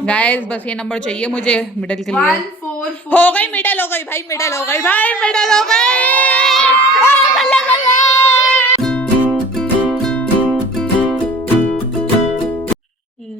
Guys बस ये number चाहिए मुझे मिडल के लिए। 144 हो गई, मिडल हो गई भाई, मिडल हो गई भाई, मिडल हो गई।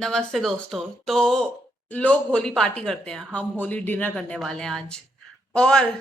नमस्ते दोस्तों। तो लोग होली पार्टी करते हैं, हम होली डिनर करने वाले हैं आज। और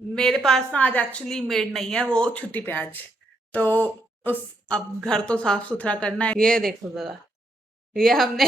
मेरे पास ना आज एक्चुअली मेड नहीं है, वो छुट्टी पे आज। तो उस अब घर तो साफ सुथरा करना है। ये देखो जरा, ये हमने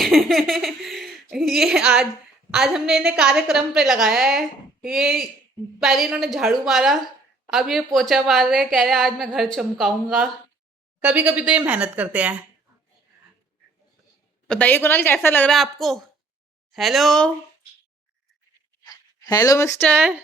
ये आज आज हमने इन्हें कार्यक्रम पे लगाया है। ये पहले इन्होंने झाड़ू मारा, अब ये पोछा मार रहे हैं, कह रहे हैं आज मैं घर चमकाऊंगा। कभी कभी तो ये मेहनत करते हैं। बताइए कुणाल, कैसा लग रहा है आपको? Hello hello mister.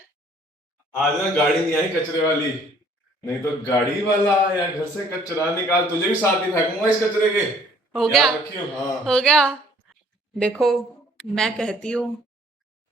आज ना गाड़ी नहीं आई कचरे वाली, नहीं तो गाड़ी वाला या घर से कचरा निकाल, तुझे भी साथ ही फेंकूंगा इस कचरे के। हो गया, याद रखियो। हाँ हो गया। देखो, मैं कहती हूँ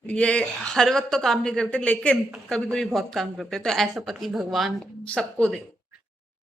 ये हर वक्त तो काम नहीं करते, लेकिन कभी कभी बहुत काम करते हैं। तो ऐसा पति भगवान सबको दे,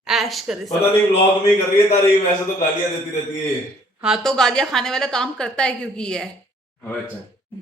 ऐश करे सब। पता नहीं व्लॉग में ही कर रही है तारीफ, वैसे तो गालियां देती रहती है। हाँ तो गालियां खाने वाला काम करता है, क्योंकि ये अच्छा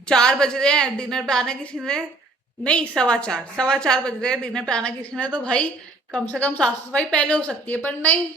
4 बज रहे हैं, डिनर पे आना किसी ने नहीं, 4:15 बज रहे हैं, डिनर पे आना किसी ने तो भाई कम से कम साफ सफाई पहले हो सकती है, पर नहीं।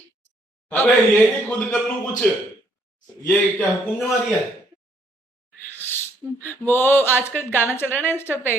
अबे ये नहीं खुद कर लूं कुछ, ये क्या हुक्म जमा दिया? वो आजकल गाना चल रहा है ना इंस्टा पे,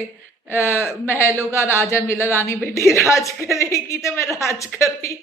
महलों का राजा मिला, रानी बेटी राज करेगी, तो मैं राज कर रही।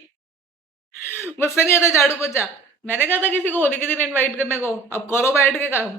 मुझसे नहीं आता झाड़ू पोछा। मैंने कहा था किसी को होली के दिन इनवाइट करने को, अब करो बैठ के काम।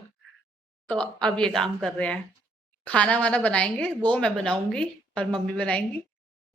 तो अब ये काम कर रहे हैं। खाना वाना बनाएंगे, वो मैं बनाऊंगी और मम्मी बनाएंगी।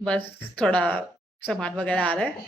बस थोड़ा सामान वगैरह आ रहा है,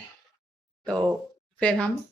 तो फिर हम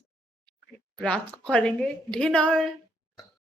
रात को करेंगे डिनर।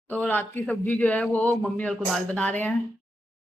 तो रात की सब्जी जो है वो मम्मी और कुणाल बना रहे हैं।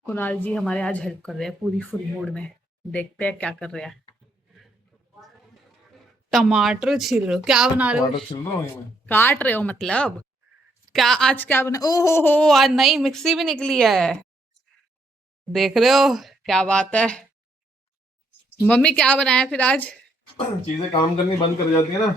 कुणाल जी हमारे आज हेल्प कर रहे हैं पूरी फुल मूड में। देखते हैं क्या कर रहे हैं। टमाटर छील रहे हो? क्या बना रहे हो? टमाटर छिल रहा हूं मैं। काट रहे हो मतलब? क्या आज क्या बना? ओहो हो, आज नई मिक्सी भी निकली है, देख रहे हो? क्या बात है। मम्मी क्या बनाया फिर आज? चीजें काम करनी बंद कर जाती है ना,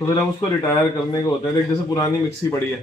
तो फिर हम उसको रिटायर करने को होते हैं। देख जैसे पुरानी मिक्सी पड़ी है,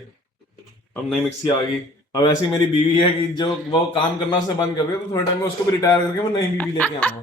अब नई मिक्सी आ गई। अब ऐसी मेरी बीवी है कि जो वो काम करना से बंद कर रही है, तो थोड़े टाइम में उसको भी रिटायर करके मैं नई बीवी लेके आऊंगा।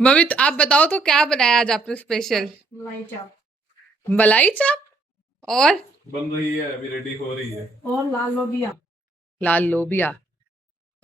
मम्मी तो आप बताओ, तो क्या बनाया आज आपने स्पेशल? मलाई चाप मलाई चाप? और बन रही है, अभी रेडी हो रही है। और लाल लोबिया। लाल लोबिया?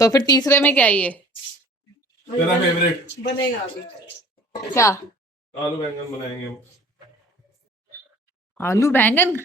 तो फिर तीसरे में क्या ये? तेरा फेवरेट बनेगा अभी। क्या? आलू बैंगन बनाएंगे हम। आलू बैंगन?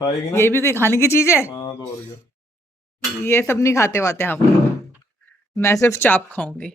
खाएगी ना? ये भी कोई खाने की चीज है? हाँ तो और क्या। ये सब नहीं खाते वाते हम, मैं सिर्फ चाप खाऊंगी।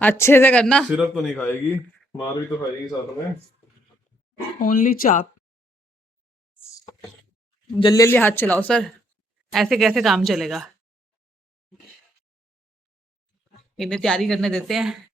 अच्छे से करना। सिरप तो नहीं खाएगी, मार भी तो खाएगी साथ में। ओनली चाप। जल्दी जल्दी हाथ चलाओ सर, ऐसे कैसे काम चलेगा? इन्हें तैयारी करने देते हैं,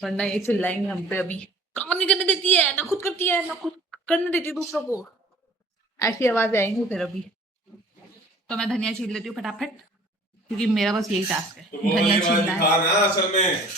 वरना ये चिल्लाएंगे हम पे। अभी काम नहीं करने देती है, ना खुद करती है, ना खुद करने देती है दूसरों को। ऐसी आवाज आएंगी फिर अभी। तो मैं धनिया छील लेती हूँ फटाफट, क्योंकि मेरा बस यही टास्क है, तो वो धनिया वाली बात छीलना है। दिखा ना, असल में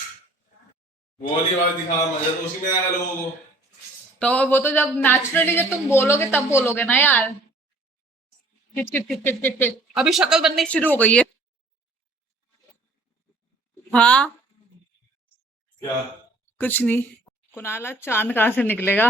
वो वाली बात दिखा, मजा तो उसी में आएगा लोगों को। तो वो तो जब नेचुरली जब तुम बोलोगे तब बोलोगे ना यार। Kit kit kit kit kit kit. अभी शक्ल बननी शुरू हो गई है। हाँ क्या? कुछ नहीं। कुणाला चांद कहाँ से निकलेगा?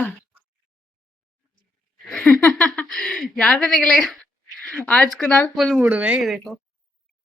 यहाँ से निकलेगा। आज कुणाल फुल मूड में है, ये देखो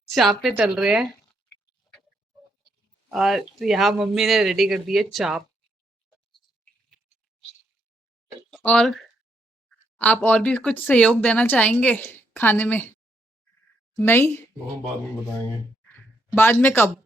चाप पे चल रहे हैं। और यहाँ मम्मी ने रेडी कर दी है चाप। और आप और भी कुछ सहयोग देना चाहेंगे खाने में? नहीं? वो हम बाद में बताएंगे। बाद में कब?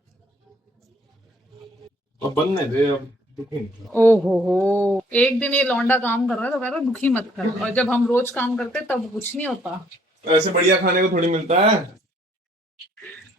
अब बनने दे अब, दुखी नहीं। ओहो हो, एक दिन ये लौंडा काम कर रहा है तो कह रहा है दुखी मत कर, और जब हम रोज काम करते तब कुछ नहीं होता। ऐसे बढ़िया खाने को थोड़ी मिलता है,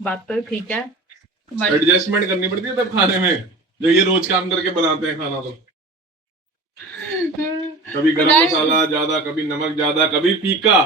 बात तो ठीक है। एडजस्टमेंट करनी पड़ती है तब खाने में, जो ये रोज काम करके बनाते हैं खाना। तो कभी गरम मसाला ज्यादा, कभी नमक ज्यादा, कभी फीका।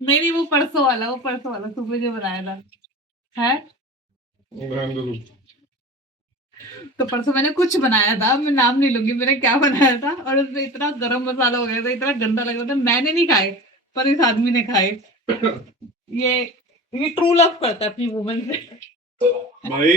नहीं, वो परसों वाला सुबह जो बनाया था है। तो परसों मैंने कुछ बनाया था, मैं नाम नहीं लूंगी मैंने क्या बनाया था, और उसमें इतना गरम मसाला हो गया था, इतना गंदा लग रहा था। मैंने नहीं खाए, पर इस आदमी ने खाए। ये ट्रू लव करता है अपनी वुमन से। भाई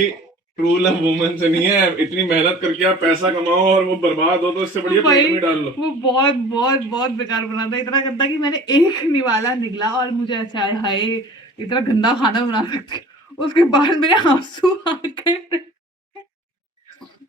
ट्रू लव वुमन से नहीं है, इतनी मेहनत करके आप पैसा कमाओ और वो बर्बाद हो तो इससे बढ़िया पेट में डाल लो। वो बहुत बहुत बहुत बेकार बना था, इतना गंदा कि मैंने एक निवाला निकला और मुझे ऐसा आया हाय इतना गंदा खाना बना सकती हूँ। उसके बाद मेरे आंसू आ गए,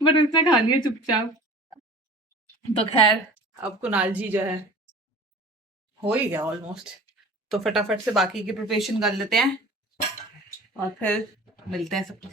बट उसने खा लिया चुपचाप। तो खैर अब कुणाल जी जो है हो ही गया ऑलमोस्ट, तो फटाफट से बाकी की प्रिपरेशन कर लेते हैं और फिर मिलते हैं सबसे।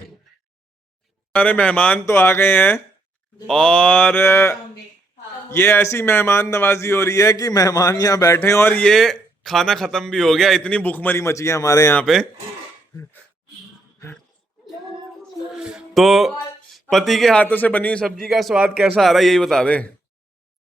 हमारे मेहमान तो आ गए हैं और ये ऐसी मेहमान नवाजी हो रही है कि मेहमान यहाँ बैठे हैं और ये खाना खत्म भी हो गया, इतनी भूखमरी मची है हमारे यहाँ पे। तो पति के हाथों से बनी हुई सब्जी का स्वाद कैसा आ रहा है यही बता दे।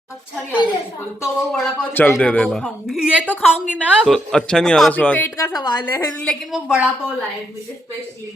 अच्छा नहीं आ रहा बिल्कुल, तो वो वड़ा पाव चल दे दे ला। खाऊंगी, ये तो खाऊंगी ना। तो अच्छा नहीं आ रहा स्वाद, पेट का सवाल है, लेकिन वो वड़ा पाव लाए मुझे स्पेशली,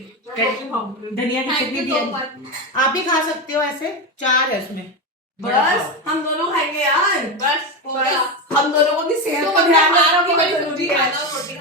धनिया की चटनी भी है। आप भी खा सकते हो, ऐसे 4 है उसमें। बस हम दोनों खाएंगे यार, बस हम दोनों को भी सेहत का ध्यान रखना बहुत जरूरी है।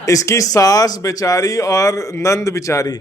इसकी सास बेचारी और नंद बेचारी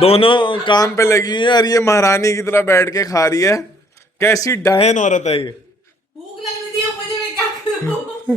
दोनों काम पे लगी हुई है और ये महारानी की तरह बैठ के खा रही है। कैसी डायन औरत है ये। भूख लग रही थी मुझे, मैं क्या करूं।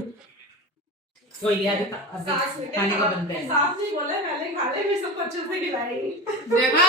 कोई यार खाने का बनता है। साफ नहीं बोले, पहले खा ले फिर सबको अच्छे से खिलाएगी। देखा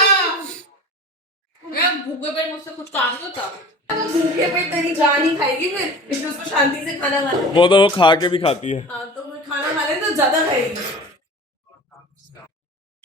भूखे पेट मुझसे कुछ काम नहीं होता। भूखे पेट तेरी जान ही खाएगी फिर, इसलिए उसको शांति से खाना खाना। वो तो वो खा के भी खाती है। हाँ तो वो खाना खा ले तो ज्यादा खाएगी।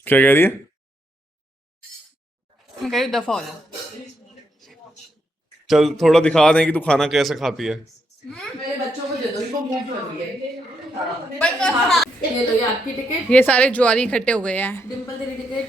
क्या कह रही है? कहीं दफा हो जा। चल थोड़ा दिखा दें कि तू खाना कैसे खाती है। मेरे बच्चों को दे दो, इनको भूख लग रही है। ये लो, ये आपकी टिकट। ये सारे ज्वारी इकट्ठे हो गए हैं। डिम्पल तेरी टिकट,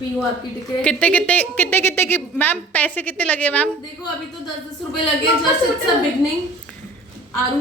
पीयू आपकी टिकट। कितने की मैम, पैसे कितने लगे मैम? देखो अभी तो 10-10 रुपए लगे, जस्ट इट्स अ बिगनिंग। आरू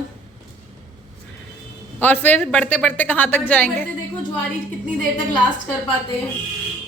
और फिर बढ़ते बढ़ते कहाँ तक जाएंगे? देखो ज्वारी कितनी देर तक लास्ट कर पाते हैं।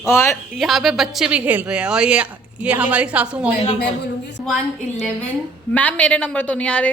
और यहाँ पे बच्चे भी खेल रहे हैं और ये हमारी सासू मम्मी। मैं बोलूंगी 111। मैम मेरे नंबर तो नहीं आ रहे।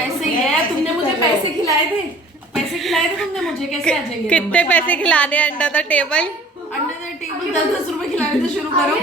ऐसे ही है, तुमने मुझे पैसे खिलाए थे, तुमने मुझे, कैसे आ जाएंगे? कितने पैसे खिलाने under the table? Under the table 10-10 रुपए खिलाने तो शुरू करो।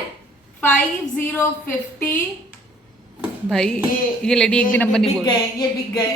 5050। भाई ये लेडी एक भी नंबर नहीं बोल रही। ये बिक गए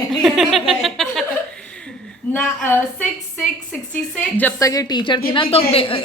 ना 6666। जब तक ये टीचर थी ना तो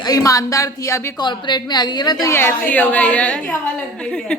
ईमानदार थी, अब ये कॉर्पोरेट में आ गई है ना तो ये ऐसी हो गई है। हवा लग गई है।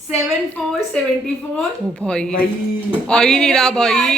7474। ओ भाई आ ही नहीं रहा भाई।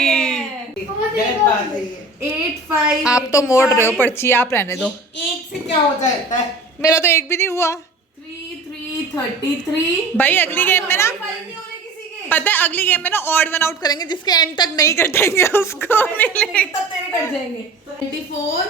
85। आप तो मोड़ रहे हो पर्ची, आप रहने दो। एक से क्या हो जाता है? मेरा तो एक भी नहीं हुआ 3333। भाई। अगली गेम में ना पता है, अगली गेम में ना ऑड वन आउट करेंगे, जिसके एंड तक नहीं कटेंगे उसको मिलेगा। तब तेरे कट जाएंगे। 24।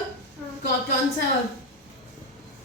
कौन सा?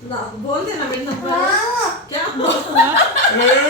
बोल देना मेरे नंबर। क्या?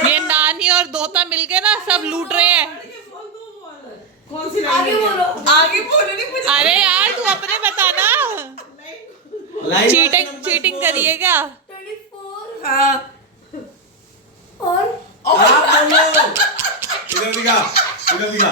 ये नानी और दोता मिलके ना सब लूट रहे हैं। कौन सी? आगे बोलो, आगे बोलो। नहीं मुझे। अरे यार तू अपने बताना। चीटिंग करिए क्या? 24। हाँ। और इधर दिखा।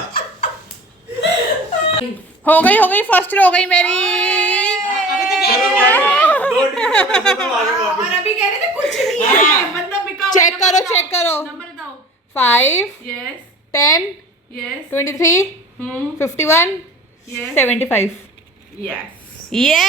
हो गई फर्स्ट हो गई मेरी। दो टिकट पैसे तो आ गए वापस। और अभी कह रहे थे कुछ नहीं है, मतलब बिका। चेक करो। नंबर बताओ। 5 यस 10 यस 23 51 यस 75। यस। ये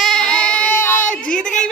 जीत गई।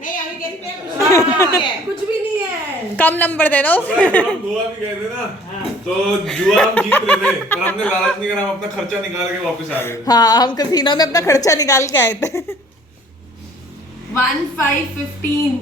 नहीं अभी गेम पे कुछ नहीं है। कुछ भी नहीं है। कम नंबर दे दो। हम गोवा भी गए थे ना, तो जुआ हम जीत रहे थे पर हमने लालच नहीं करा, हम अपना खर्चा निकाल के वापस आ गए। हाँ हम कैसीनो में अपना खर्चा निकाल के आए थे। 1515।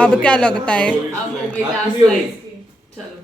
अब क्या लगता है? अब हो गई लास्ट प्राइस की। चलो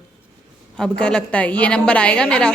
अब क्या लगता है ये नंबर आएगा मेरा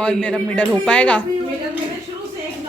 और मेरा मिडल हो पाएगा?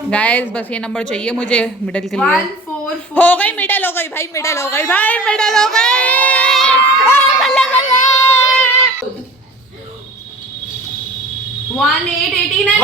गाइस बस ये नंबर चाहिए मुझे मिडल के लिए। 144। हो गई मिडल हो गई भाई, मिडल हो गई भाई, मिडल हो गई। बल्ले बल्ले। 1889।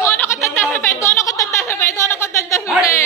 दोनों को 10 रुपए, दोनों को 10 रुपए, दोनों को 10 रुपए।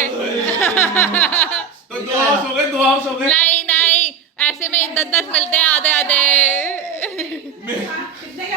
तो दो हाउस हो गए। नहीं ऐसे में 10 मिलते हैं आधे।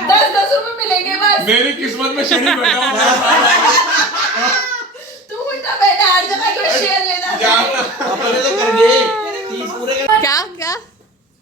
10-10 रुपए मिलेंगे बस। मेरी किस्मत में शरीर बैठा हूँ तू उल्टा बैठा हर जगह को शेयर लेना अपने तो कर गए 30 पूरे कर क्या क्या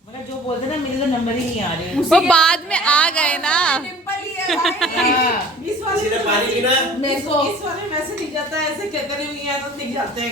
मगर जो बोलते ना मेरे तो नंबर ही नहीं आ रहे वो बाद में आ गए ना। सिंपल ही है भाई इस वाले सीधे पानी की ना मेरे को इस वाले में से दिख जाता है ऐसे क्या करे हुई है तो दिख जाते हैं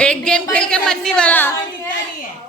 एक गेम खेल के मन नहीं भरा।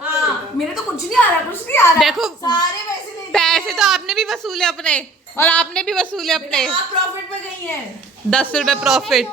हाँ मेरे तो कुछ नहीं आ रहा कुछ नहीं आ रहा देखो सारे पैसे ले पैसे तो आपने भी वसूले अपने और आपने भी वसूले अपने। आप प्रॉफिट में गई हैं 10 रुपए प्रॉफिट।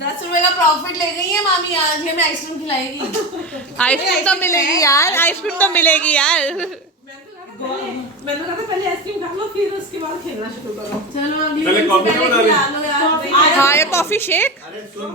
10 रुपए का प्रॉफिट ले गई है मामी आज हमें आइसक्रीम खिलाएगी आइसक्रीम तो मिलेगी यार, आइसक्रीम तो मिलेगी यार। मैंने कहा था पहले आइसक्रीम खा लो फिर उसके बाद खेलना शुरू करो चलो अगली पहले कॉफी तो बना ली। खिला लो यार हाँ ये कॉफी शेक। अरे सुन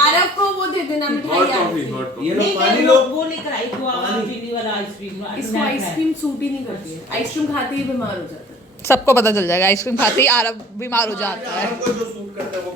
आरव को वो दे देना मिठाई हॉट आरव कॉफी को। हॉट कॉफी ये लो पानी लो वो लेकर आई गुआवा चीनी वाला आइसक्रीम इसको आइसक्रीम सूट ही नहीं करती है आइसक्रीम खाते ही बीमार हो जाता है सबको पता चल जाएगा आइसक्रीम खाते ही आरब बीमार हो जाता है। आपको जो सूट करता है वो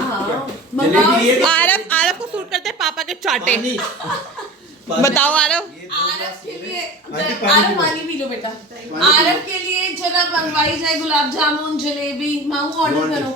हाँ जलेबी ये आरब को सूट करते हैं पापा के चाटे। पानी बताओ आरब। आरव के लिए आंटी, पानी आरव पी लो। पानी पी लो बेटा पी आरव लो। के लिए जरा मंगवाई जाए गुलाब जामुन जलेबी मामू ऑर्डर Wanted। करो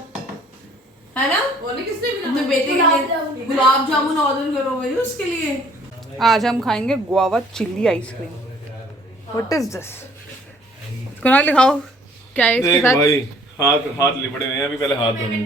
है ना किसने अपने बेटे के लिए गुलाब जामुन ऑर्डर करो भाई उसके लिए आज हम खाएंगे guava chilli ice cream. What is this? Kunal दिखाओ क्या है इसके देख साथ। भाई हाथ हाथ लिपड़े हुए हैं अभी, पहले हाथ धोने।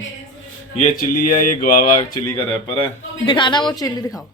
ये चिल्ली है, ये गुआवा चिल्ली का रैपर है। दिखाना वो चिल्ली दिखाओ।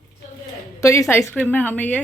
तो इस आइसक्रीम में हमें ये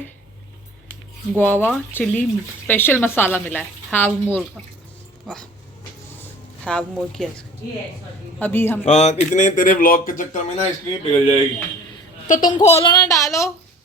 गुआवा चिल्ली स्पेशल मसाला मिला है हैव मोर का। वाह हैव मोर की आइसक्रीम। अभी हम हाँ इतने तेरे व्लॉग के चक्कर में ना आइसक्रीम पिघल जाएगी। तो तुम खोलो ना, डालो,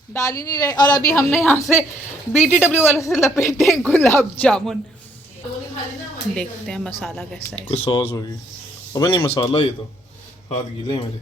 डाल ही नहीं रहे। और अभी हमने यहाँ से BTW वाले से लपेटे गुलाब जामुन। देखते हैं मसाला कैसा है। कुछ सॉस होगी। अबे नहीं मसाला, ये तो हाथ गीले हैं मेरे।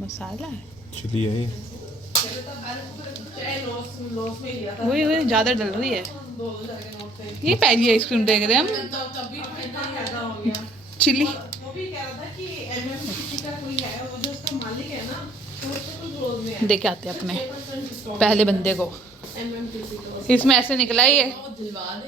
मसाला है चिल्ली है ये। वही वही ज़्यादा डल रही है। ये पहली आइसक्रीम देख रहे हैं हम चिल्ली। देख आते हैं अपने पहले बंदे को। इसमें ऐसे निकला ही है।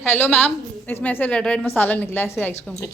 हेलो मैम, इसमें ऐसे रेड रेड मसाला निकला है ऐसे आइसक्रीम को।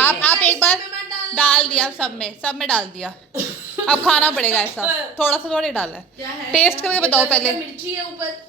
आप एक बार डाल दिया, सब में डाल दिया। अब खाना पड़ेगा ऐसा, थोड़ा सा थोड़ी डाला है। टेस्ट करके बताओ पहले। मिर्ची है ऊपर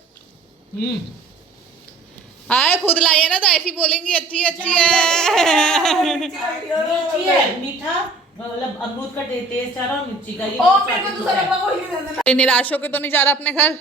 आए खुद लाइए ना तो ऐसी बोलेंगी अच्छी अच्छी है। मिर्ची है मीठा मतलब अमरूद का टेस्ट आ रहा है मिर्ची का। ओ मेरे को दूसरा डब्बा खोल के दे देना ये निराश होके तो नहीं जा रहा अपने घर।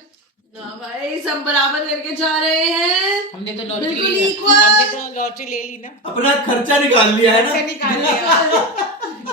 ना भाई सब बराबर करके जा रहे हैं हमने तो लॉटरी बिल्कुल ले ली equal। हमने तो लॉटरी ले ली ना। अपना खर्चा निकाल लिया है ना। निकाल लिया।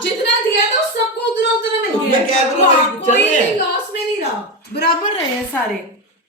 जितना दिया था सबको उतना उतना मिल तुमने गया। क्या करो भाई, चल कोई रहे हैं। लॉस में नहीं रहा, बराबर रहे हैं सारे।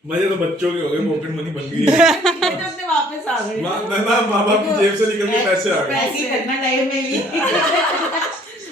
मजे तो बच्चों के हो गए, पॉकेट मनी बन गई है। ये तो अपने वापस आ गए। माँ बाप की जेब से निकल के पैसे आ गए। ऐसे ही करना लाइफ में भी।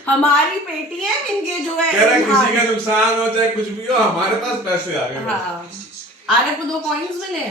हमारी पेटी है, इनके जो है कह रहा है किसी का नुकसान हो चाहे कुछ भी हो, हमारे पास पैसे आ गए। हाँ आगे को 2 कॉइन्स मिले,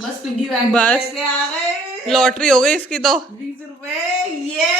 बस पिग्गी बैंक में बस। पैसे आ गए। लॉटरी हो गई इसकी तो। 20 रुपए ये।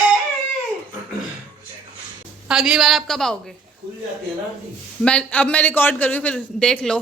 अगली बार आप कब आओगे? खुल जाती है ना आंटी। मैं रिकॉर्ड करूँ फिर देख लो।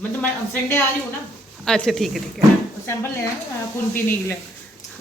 मैं संडे आ रही हूँ ना। अच्छा ठीक है ठीक है। सैंपल लेना है खून पीने के लिए।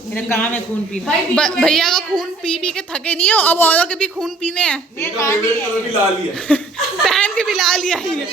मेरा काम है खून पीना। भाई भैया का खून पी पी के थके नहीं हो, अब औरों के भी खून पीने हैं। इनका फेवरेट कलर भी लाल ही है। पहन के भी ला लिया ही है।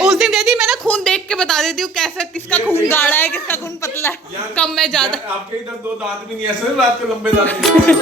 उस दिन कहती मैं ना खून देख के बता देती हूँ कैसा, किसका खून गाढ़ा है किसका खून पतला है, कम में ज्यादा। आपके इधर 2 दांत भी नहीं है, ऐसे रात के लंबे दांत नहीं है।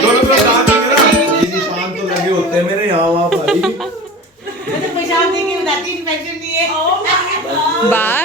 दोनों तरफ दांत नहीं है ना। ये निशान तो लगे होते हैं मेरे यहाँ वहाँ भाई। पेशाब देके बताती इन्फेक्शन नहीं है। बाय।